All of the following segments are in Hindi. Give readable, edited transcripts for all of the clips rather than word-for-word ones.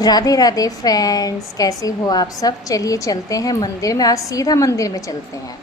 राधे राधे फ्रेंड्स, कैसे हो आप सब। चलिए चलते हैं मंदिर में, आज सीधा मंदिर में चलते हैं।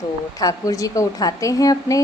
तो ठाकुर जी को उठाते हैं अपने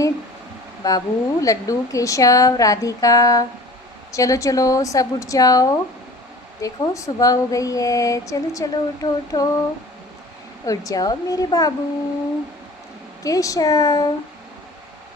बाबू लड्डू, केशव, राधिका। चलो चलो सब उठ जाओ, देखो सुबह हो गई है। चलो चलो उठो उठो, उठ जाओ मेरे बाबू केशव।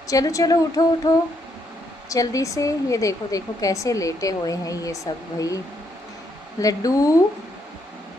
चलो चलो उठो उठो जल्दी से। ये देखो देखो कैसे लेटे हुए हैं ये सब भाई लड्डू।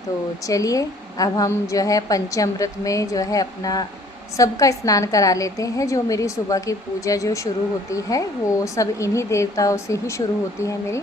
तो चलिए अब हम जो है पंचामृत में जो है अपना सबका स्नान करा लेते हैं। जो मेरी सुबह की पूजा जो शुरू होती है वो सब इन्हीं देवताओं से ही शुरू होती है मेरी।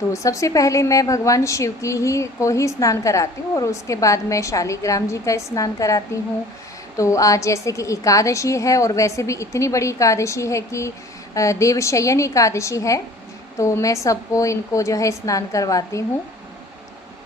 तो सबसे पहले मैं भगवान शिव की ही को ही स्नान कराती हूँ और उसके बाद मैं शालिग्राम जी का स्नान कराती हूँ। तो आज जैसे कि एकादशी है और वैसे भी इतनी बड़ी एकादशी है कि देवशयन एकादशी है, तो मैं सबको इनको जो है स्नान करवाती हूँ।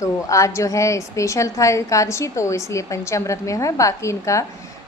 तो आज जो है स्पेशल था एकादशी, तो इसलिए पंचामृत में है। बाकी इनका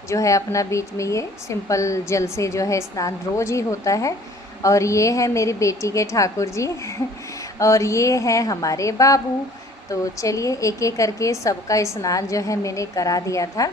जो है अपना बीच में ये सिंपल जल से जो है स्नान रोज़ ही होता है। और ये है मेरी बेटी के ठाकुर जी और ये हैं हमारे बाबू। तो चलिए एक एक करके सबका स्नान जो है मैंने करा दिया था।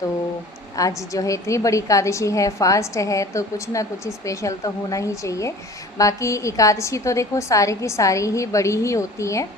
तो आज जो है इतनी बड़ी एकादशी है, फास्ट है, तो कुछ ना कुछ स्पेशल तो होना ही चाहिए। बाकी एकादशी तो देखो सारी की सारी ही बड़ी ही होती हैं,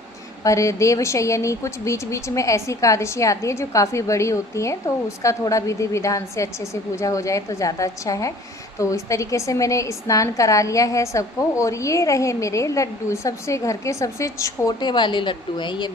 पर देवशयनी कुछ बीच बीच में ऐसी एकादशी आती है जो काफ़ी बड़ी होती है, तो उसका थोड़ा विधि विधान से अच्छे से पूजा हो जाए तो ज़्यादा अच्छा है। तो इस तरीके से मैंने स्नान करा लिया है सबको। और ये रहे मेरे लड्डू, सबसे घर के सबसे छोटे वाले लड्डू हैं ये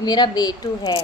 मेरा बेटू है।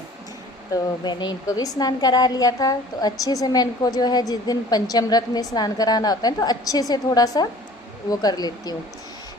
तो मैंने इनको भी स्नान करा लिया था। तो अच्छे से मैं इनको जो है जिस दिन पंचामृत में स्नान कराना होता है तो अच्छे से थोड़ा सा वो कर लेती हूँ।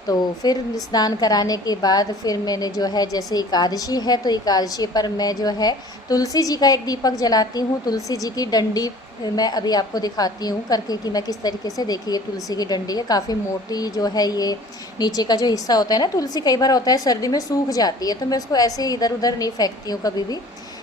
तो फिर स्नान कराने के बाद फिर मैंने जो है जैसे एकादशी है तो एकादशी पर मैं जो है तुलसी जी का एक दीपक जलाती हूँ। तुलसी जी की डंडी मैं अभी आपको दिखाती हूँ करके कि मैं किस तरीके से, देखिए तुलसी की डंडी है काफ़ी मोटी जो है। ये नीचे का जो हिस्सा होता है ना, तुलसी कई बार होता है सर्दी में सूख जाती है, तो मैं उसको ऐसे इधर उधर नहीं फेंकती हूँ कभी भी।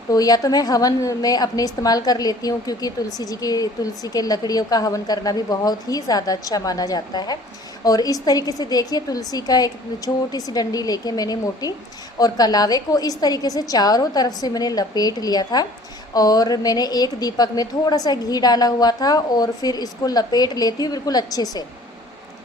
तो या तो मैं हवन में अपने इस्तेमाल कर लेती हूँ, क्योंकि तुलसी के लकड़ियों का हवन करना भी बहुत ही ज़्यादा अच्छा माना जाता है। और इस तरीके से देखिए तुलसी का एक छोटी सी डंडी लेके मैंने मोटी, और कलावे को इस तरीके से चारों तरफ से मैंने लपेट लिया था। और मैंने एक दीपक में थोड़ा सा घी डाला हुआ था और फिर इसको लपेट लेती हूँ बिल्कुल अच्छे से।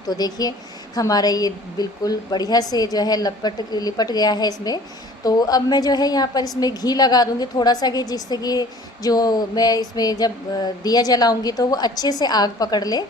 तो देखिए हमारा ये बिल्कुल बढ़िया से जो है लिपट गया है इसमें। तो अब मैं जो है यहाँ पर इसमें घी लगा दूँगी थोड़ा सा, कि जिससे कि जो मैं इसमें जब दिया जलाऊँगी तो वो अच्छे से आग पकड़ ले।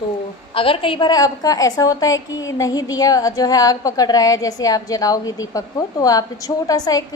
तो अगर कई बार आपका ऐसा होता है कि नहीं दिया जो है आग पकड़ रहा है, जैसे आप जलाओगे दीपक को, तो आप छोटा सा एक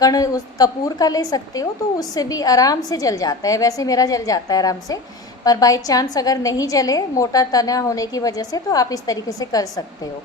कण उस कपूर का ले सकते हो, तो उससे भी आराम से जल जाता है। वैसे मेरा जल जाता है आराम से, पर बाई चांस अगर नहीं जले मोटा तना होने की वजह से, तो आप इस तरीके से कर सकते हो।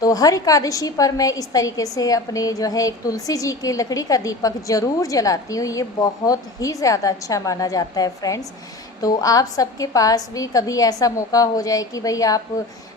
तो हर एकादशी पर मैं इस तरीके से अपने जो है एक तुलसी जी के लकड़ी का दीपक ज़रूर जलाती हूँ। ये बहुत ही ज़्यादा अच्छा माना जाता है फ्रेंड्स। तो आप सबके पास भी कभी ऐसा मौका हो जाए कि भाई आप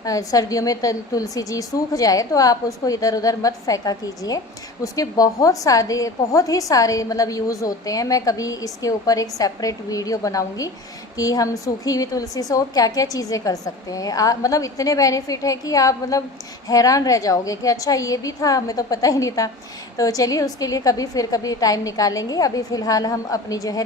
सर्दियों में तुलसी जी सूख जाए, तो आप उसको इधर उधर मत फेंका कीजिए। उसके बहुत ही सारे मतलब यूज़ होते हैं। मैं कभी इसके ऊपर एक सेपरेट वीडियो बनाऊंगी कि हम सूखी हुई तुलसी से और क्या क्या चीज़ें कर सकते हैं। मतलब इतने बेनिफिट है कि आप मतलब हैरान रह जाओगे कि अच्छा ये भी था, हमें तो पता ही नहीं था। तो चलिए उसके लिए कभी टाइम निकालेंगे। अभी फ़िलहाल हम अपनी जो है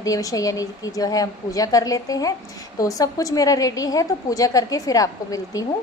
देवशयनी की जो है हम पूजा कर लेते हैं। तो सब कुछ मेरा रेडी है, तो पूजा करके फिर आपको मिलती हूँ।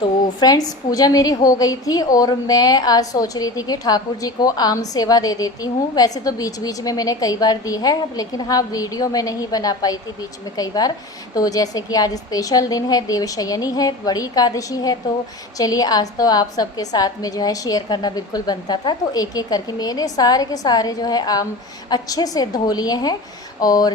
तो फ्रेंड्स पूजा मेरी हो गई थी और मैं आज सोच रही थी कि ठाकुर जी को आम सेवा दे देती हूँ। वैसे तो बीच बीच में मैंने कई बार दी है, लेकिन हाँ वीडियो में नहीं बना पाई थी बीच में कई बार। तो जैसे कि आज स्पेशल दिन है, देवशयनी है, बड़ी एकादशी है, तो चलिए आज तो आप सबके साथ में जो है शेयर करना बिल्कुल बनता था। तो एक एक करके मैंने सारे के सारे जो है आम अच्छे से धो लिए हैं। और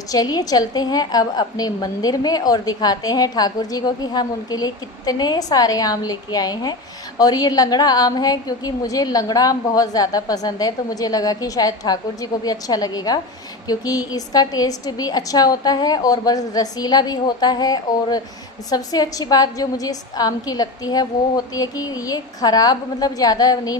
चलिए चलते हैं अब अपने मंदिर में और दिखाते हैं ठाकुर जी को कि हम उनके लिए कितने सारे आम लेके आए हैं। और ये लंगड़ा आम है, क्योंकि मुझे लंगड़ा आम बहुत ज़्यादा पसंद है, तो मुझे लगा कि शायद ठाकुर जी को भी अच्छा लगेगा, क्योंकि इसका टेस्ट भी अच्छा होता है और बस रसीला भी होता है। और सबसे अच्छी बात जो मुझे इस आम की लगती है वो होती है कि ये ख़राब मतलब ज़्यादा नहीं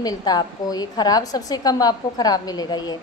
मिलता आपको, ये ख़राब सबसे कम आपको ख़राब मिलेगा ये।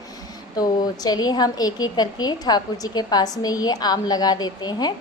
तो चलिए हम एक एक करके ठाकुर जी के पास में ये आम लगा देते हैं।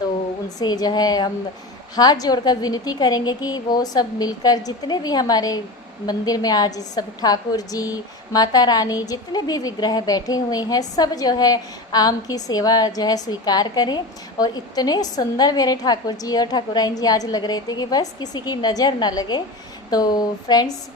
तो उनसे जो है हम हाथ जोड़कर विनती करेंगे कि वो सब मिलकर जितने भी हमारे मंदिर में आज सब ठाकुर जी, माता रानी, जितने भी विग्रह बैठे हुए हैं सब जो है आम की सेवा जो है स्वीकार करें। और इतने सुंदर मेरे ठाकुर जी और ठाकुराइन जी आज लग रहे थे कि बस किसी की नज़र ना लगे। तो फ्रेंड्स,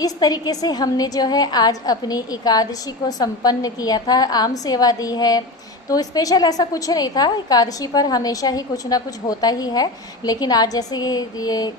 इस तरीके से हमने जो है आज अपनी एकादशी को संपन्न किया था, आम सेवा दी है। तो स्पेशल ऐसा कुछ नहीं था, एकादशी पर हमेशा ही कुछ ना कुछ होता ही है, लेकिन आज जैसे ये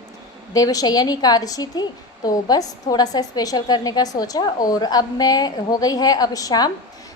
देवशयनी एकादशी थी तो बस थोड़ा सा स्पेशल करने का सोचा। और अब मैं हो गई है अब शाम,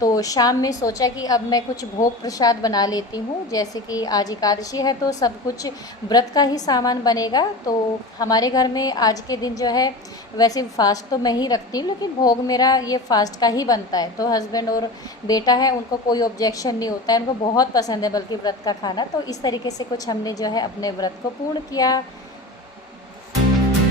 तो शाम में सोचा कि अब मैं कुछ भोग प्रसाद बना लेती हूँ। जैसे कि आज एकादशी है तो सब कुछ व्रत का ही सामान बनेगा। तो हमारे घर में आज के दिन जो है वैसे फास्ट तो मैं ही रखती हूँ, लेकिन भोग मेरा ये फास्ट का ही बनता है। तो हस्बैंड और बेटा है, उनको कोई ऑब्जेक्शन नहीं होता है, उनको बहुत पसंद है बल्कि व्रत का खाना। तो इस तरीके से कुछ हमने जो है अपने व्रत को पूर्ण किया।